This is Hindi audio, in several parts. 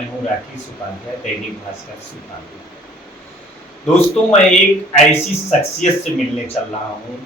मैं हूं राकेश उपाध्याय, दैनिक भास्कर सुल्तानपुर। दोस्तों, मैं एक ऐसी शख्सियत से मिलने चल रहा हूं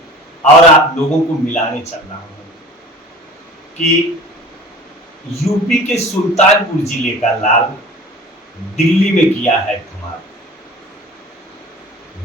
और आप लोगों को मिलाने चल रहा हूं कि यूपी के सुल्तानपुर जिले का लाल दिल्ली में किया है धमाल।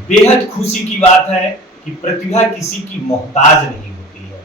बेहद खुशी की बात है कि प्रतिभा किसी की मोहताज नहीं होती है।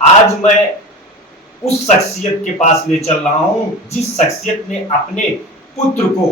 आज मैं उस शख्सियत के पास ले चल रहा हूं जिस शख्सियत ने अपने पुत्र को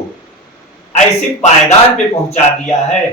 ऐसे पायदान पे पहुंचा दिया है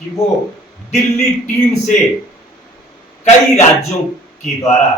कि वो दिल्ली टीम से कई राज्यों के द्वारा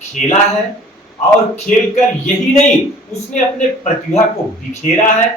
खेला है और खेलकर यही नहीं, उसने अपने प्रतिभा को बिखेरा है,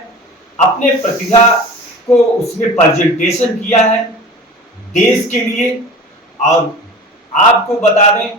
अपने प्रतिभा को उसने प्रेजेंटेशन किया है देश के लिए। और आपको बता दें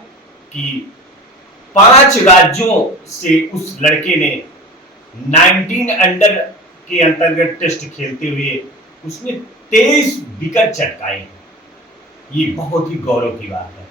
कि 5 राज्यों से उस लड़के ने 19 अंडर के अंतर्गत टेस्ट खेलते हुए उसने 23 विकेट चटकाए हैं। ये बहुत ही गौरव की बात है।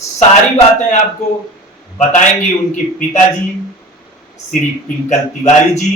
सारी बातें आपको बताएंगे उनके पिताजी श्री पिंकल तिवारी जी,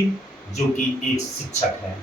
जो कि एक शिक्षक हैं।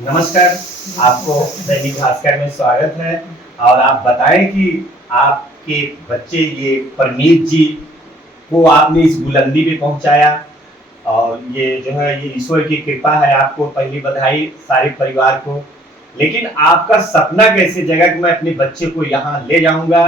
नमस्कार, आपको दैनिक भास्कर में स्वागत है। और आप बताएं कि आपके बच्चे ये परमीत जी को आपने इस बुलंदी पे पहुंचाया, और ये जो है ये ईश्वर की कृपा है। आपको पहली बधाई सारे परिवार को। लेकिन आपका सपना कैसे जगा कि मैं अपने बच्चे को यहाँ ले जाऊंगा,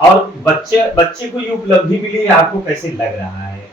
और बच्चे को ये उपलब्धि मिली, आपको कैसे लग रहा है?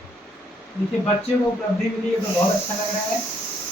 देखिए, बच्चे को उपलब्धि मिली है तो बहुत अच्छा लग रहा है।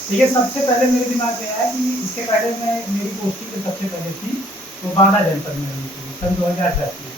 देखिए, सबसे पहले मेरे दिमाग में आया कि इसके पहले मेरी पोस्टिंग जो सबसे पहले थी वो बांदा जनपद में हुई थी सन 2010 में।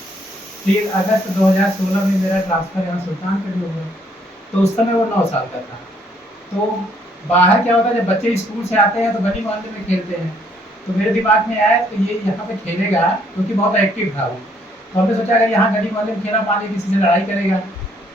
फिर अगस्त 2016 में मेरा ट्रांसफ़र यहाँ सुल्तानपुर में हुआ, तो उस समय वो 9 साल का था। तो बाहर क्या होता है, जब बच्चे स्कूल से आते हैं तो गली मोहल्ले में खेलते हैं, तो मेरे दिमाग में आया तो ये यहाँ पे खेलेगा, क्योंकि बहुत एक्टिव था वो। तो हमने सोचा अगर यहाँ गली मोहल्ले में खेला, मान लीजिए किसी से लड़ाई करेगा,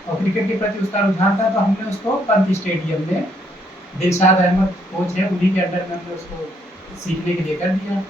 और क्रिकेट के प्रति उसका रुझान था, तो हमने उसको पंत स्टेडियम में दिलशाद अहमद कोच है, उन्हीं के अंडर में हमने उसको सीखने के लिए कर दिया।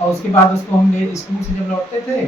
और उसके बाद उसको हम स्कूल से जब लौटते थे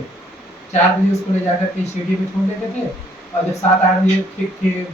4 बजे उसको ले जाकर के स्टेडियम में छोड़ देते थे, और जब 7-8 बजे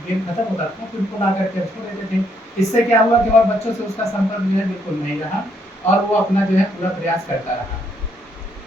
गेम खत्म होता था फिर उनको ला करके छोड़ देते थे। इससे क्या हुआ कि और बच्चों से उसका संपर्क जो है बिल्कुल नहीं रहा, और वो अपना जो है पूरा प्रयास करता रहा।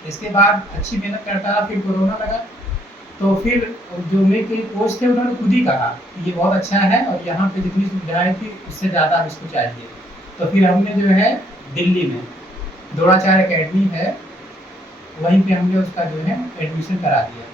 इसके बाद अच्छी मेहनत करता रहा। फिर कोरोना लगा, तो फिर जो मेरे कोच थे उन्होंने खुद ही कहा कि ये बहुत अच्छा है और यहाँ पे जितनी सुविधाएं थी उससे ज़्यादा इसको चाहिए। तो फिर हमने जो है दिल्ली में द्रोणाचार्य अकेडमी है, वहीं पे हमने उसका जो है एडमिशन करा दिया।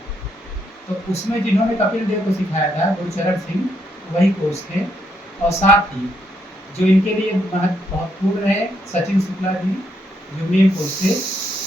तो उसमें जिन्होंने कपिल देव को सिखाया था, गुरचरण सिंह, वही कोच थे। और साथ ही जो इनके लिए महत्वपूर्ण है, सचिन शुक्ला जी जो मेन कोच थे,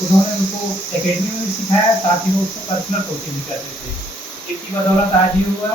उन्होंने उनको एकेडमी में भी सिखाया, साथ ही वो उसको पर्सनल कोचिंग भी करते थे। इनकी बदौलत आज ये हुआ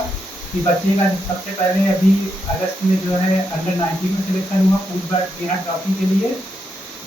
कि बच्चे का सबसे पहले अभी अगस्त में जो है अंडर 19 में सिलेक्शन हुआ फूड बिहार ट्रॉफी के लिए,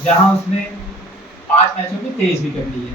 जहाँ उसने 5 मैचों में 23 विकेट लिए।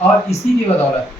और इसी की बदौलत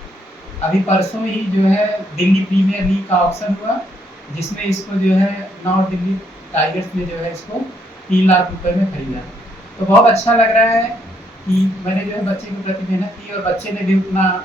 अभी परसों ही जो है दिल्ली प्रीमियर लीग का ऑप्शन हुआ, जिसमें इसको जो है नॉर्थ दिल्ली टाइगर्स ने जो है इसको 3 लाख रुपए में खरीदा। तो बहुत अच्छा लग रहा है कि मैंने जो है बच्चे के प्रति मेहनत की, और बच्चे ने भी उतना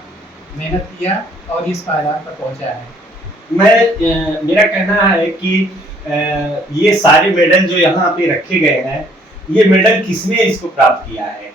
मेहनत किया और इस पायदान पर पहुंचा है। मेरा कहना है कि ये सारे मेडल जो यहाँ पे रखे गए हैं, ये मेडल किसने इसको प्राप्त किया है?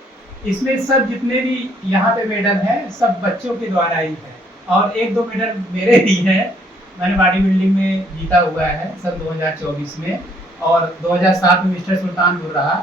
इसमें सब जितने भी यहाँ पे मेडल हैं सब बच्चों के द्वारा ही है, और 1-2 मेडल मेरे भी हैं। मैंने बॉडी बिल्डिंग में जीता हुआ है सन 2024 में, और 2007 में मिस्टर सुल्तानपुर रहा,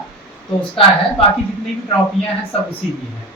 तो उसका है। बाकी जितनी भी ट्रॉफियां हैं सब उसी की हैं।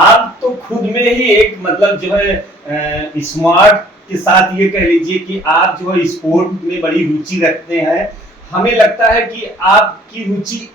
आप तो खुद में ही एक मतलब जो है स्मार्ट के साथ ये कह लीजिए कि आप जो है स्पोर्ट में बड़ी रुचि रखते हैं। हमें लगता है कि आपकी रुचि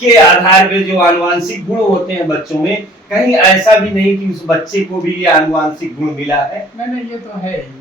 के आधार पे जो आनुवांशिक गुण होते हैं बच्चों में, कहीं ऐसा भी नहीं कि उस बच्चे को भी ये आनुवांशिक गुण मिला है? नहीं, ये तो है ही,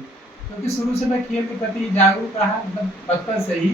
क्योंकि शुरू से मैं खेल के प्रति जागरूक रहा। मतलब बचपन से ही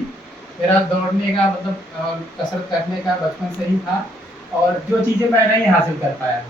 मेरा दौड़ने का मतलब कसरत करने का बचपन से ही था, और जो चीज़ें मैं नहीं हासिल कर पाया।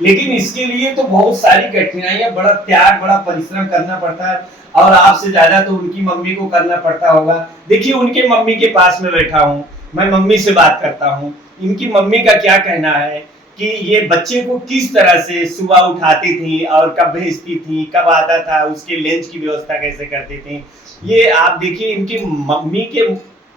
लेकिन इसके लिए तो बहुत सारी कठिनाइयां, बड़ा त्याग, बड़ा परिश्रम करना पड़ता है, और आपसे ज्यादा तो उनकी मम्मी को करना पड़ता होगा। देखिए, उनके मम्मी के पास में बैठा हूँ, मैं मम्मी से बात करता हूँ। इनकी मम्मी का क्या कहना है कि ये बच्चे को किस तरह से सुबह उठाती थी और कब भेजती थी, कब आता था, उसके लंच की व्यवस्था कैसे करती थी। ये आप देखिए, इनकी मम्मी के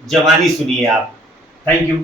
जवानी सुनिए आप। Thank you.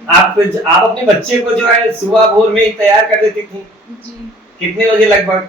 आप अपने बच्चे को जो है सुबह भोर में ही तैयार कर देती थी? जी। कितने बजे लगभग?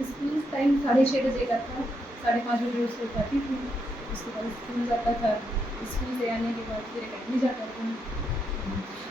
स्कूल टाइम 6:30 बजे का था, 5:30 बजे उसको उठाती थी, उसके बाद स्कूल जाता था, स्कूल से आने के बाद फिर अकेडमी जाता था।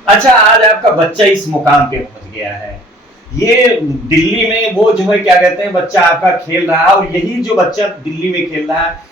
अच्छा, आज आपका बच्चा इस मुकाम पे पहुंच गया है। ये दिल्ली में वो जो है क्या कहते हैं बच्चा आपका खेल रहा है, और यही जो बच्चा दिल्ली में खेल रहा है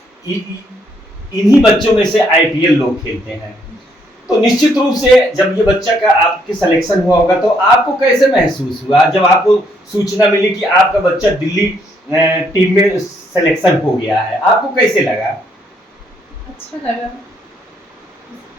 इन्हीं बच्चों में से आईपीएल लोग खेलते हैं। तो निश्चित रूप से जब ये बच्चा का आपके सिलेक्शन हुआ होगा तो आपको कैसे महसूस हुआ जब आपको सूचना मिली कि आपका बच्चा दिल्ली टीम में सिलेक्शन हो गया है? आपको कैसे लगा? अच्छा लगा,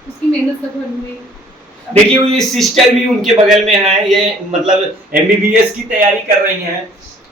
उसकी मेहनत सफल हुई। देखिए ये सिस्टर भी उनके बगल में है, ये मतलब एमबीबीएस की तैयारी कर रही हैं,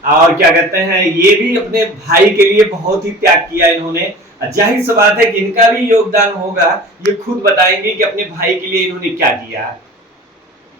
और क्या कहते हैं ये भी अपने भाई के लिए बहुत ही त्याग किया इन्होंने। जाहिर सी बात है कि इनका भी योगदान होगा, ये खुद बताएंगे कि अपने भाई के लिए इन्होंने क्या किया।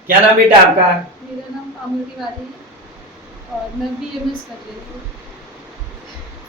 क्या नाम बेटा आपका? मेरा नाम पामुल तिवारी है और मैं बीएमएस कर रही हूँ।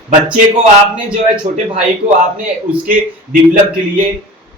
बच्चे को आपने जो है छोटे भाई को आपने उसके डेवलप के लिए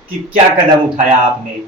कि क्या कदम उठाया आपने?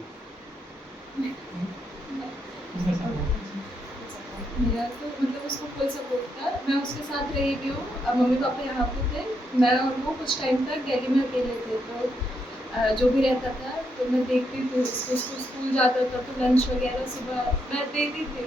मेरा तो मतलब उसको फुल सपोर्ट था, मैं उसके साथ रही भी हूँ। मम्मी पापा यहाँ पे थे, मैं और वो कुछ टाइम तक दिल्ली में अकेले थे, तो जो भी रहता था तो मैं देखती थी उसको, स्कूल जाता था तो लंच वगैरह सुबह मैं देती थी,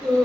तो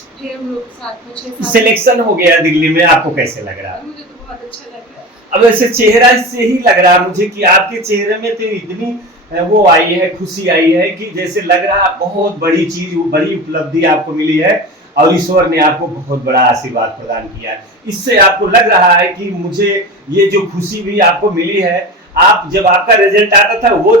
फिर हम लोग साथ में 6-7 सिलेक्शन हो गया दिल्ली में, आपको कैसे लग रहा? मुझे तो बहुत अच्छा लग रहा है। अब ऐसे चेहरा से ही लग रहा मुझे कि आपके चेहरे में तो इतनी वो आई है, खुशी आई है कि जैसे लग रहा बहुत बड़ी चीज, बड़ी उपलब्धि आपको मिली है और ईश्वर ने आपको बहुत बड़ा आशीर्वाद प्रदान किया है। इससे आपको लग रहा है कि मुझे ये जो खुशी भी आपको मिली है, आप जब आपका रिजल्ट आता था वो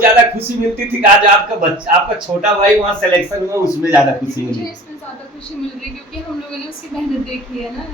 ज्यादा खुशी मिलती थी कि आज आपका बच्चा, आपका छोटा भाई वहाँ सिलेक्शन हुआ उसमें ज्यादा खुशी मिली? मुझे इसमें ज्यादा खुशी मिल रही क्योंकि हम लोगों ने उसकी मेहनत देखी है ना।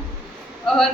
और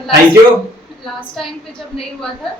लास्ट टाइम पे जब नहीं हुआ था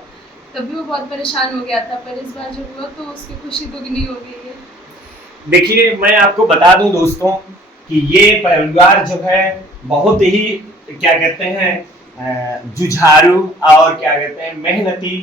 तब भी वो बहुत परेशान हो गया था, पर इस बार जब हुआ तो उसकी खुशी दुगनी हो गई है। देखिए मैं आपको बता दूं दोस्तों कि ये परिवार जो है बहुत ही क्या कहते हैं जुझारू और क्या कहते हैं मेहनती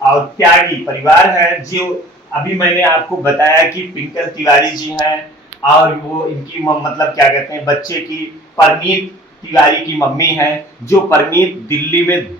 और त्यागी परिवार है। जो अभी मैंने आपको बताया कि पिंकल तिवारी जी हैं और वो इनकी मतलब क्या कहते हैं बच्चे की परनीत तिवारी की मम्मी है, जो परनीत दिल्ली में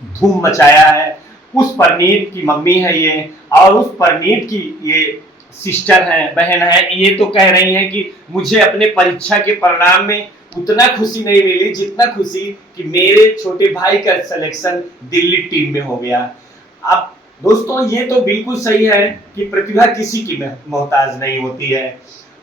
धूम मचाया है, उस परनीत की मम्मी है ये, और उस परनीत की ये सिस्टर हैं, बहन है। ये तो कह रही हैं कि मुझे अपने परीक्षा के परिणाम में उतना खुशी नहीं मिली जितना खुशी कि मेरे छोटे भाई का सिलेक्शन दिल्ली टीम में हो गया। अब दोस्तों ये तो बिल्कुल सही है कि प्रतिभा किसी की मोहताज नहीं होती है,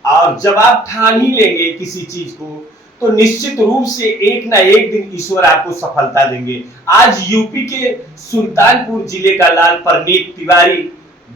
और जब आप ठान ही लेंगे किसी चीज को तो निश्चित रूप से एक ना एक दिन ईश्वर आपको सफलता देंगे। आज यूपी के सुल्तानपुर जिले का लाल परनीत तिवारी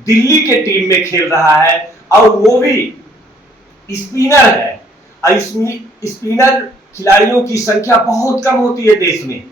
दिल्ली के टीम में खेल रहा है, और वो भी स्पिनर है, और स्पिनर खिलाड़ियों की संख्या बहुत कम होती है देश में।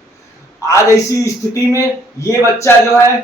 आज ऐसी स्थिति में ये बच्चा जो है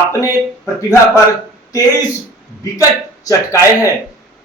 अपने प्रतिभा पर 23 विकेट चटकाए हैं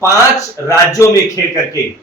5 राज्यों में खेल करके,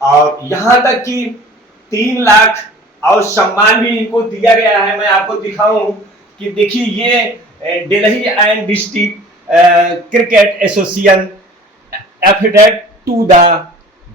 और यहां तक कि 3 लाख और सम्मान भी इनको दिया गया है। मैं आपको दिखाऊं कि देखिए ये Delhi and district cricket association affidavit to the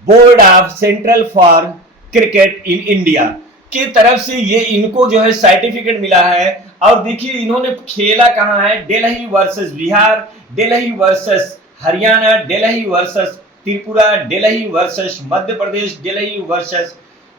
board of central for cricket in India की तरफ से ये इनको जो है सर्टिफिकेट मिला है। और देखिए इन्होंने खेला कहाँ है, Delhi versus Bihar, Delhi versus Haryana, Delhi versus Tripura, Delhi versus Madhya Pradesh, Delhi versus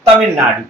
Tamil Nadu,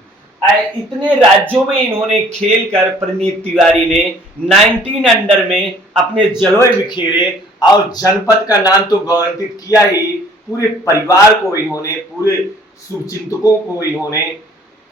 इतने राज्यों में इन्होंने खेलकर परनीत तिवारी ने 19 अंडर में अपने जलवे बिखेरे और जनपद का नाम तो गौरवान्वित किया ही, पूरे परिवार को इन्होंने, पूरे शुभचिंतकों को इन्होंने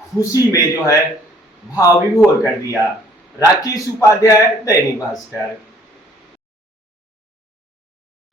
खुशी में जो है भाव विभोर कर दिया। राकेश उपाध्याय, दैनिक भास्कर।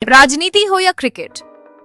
राजनीति हो या क्रिकेट,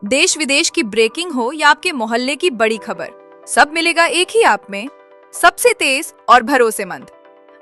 देश विदेश की ब्रेकिंग हो या आपके मोहल्ले की बड़ी खबर, सब मिलेगा एक ही ऐप में, सबसे तेज और भरोसेमंद।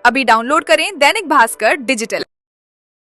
अभी डाउनलोड करें दैनिक भास्कर डिजिटल।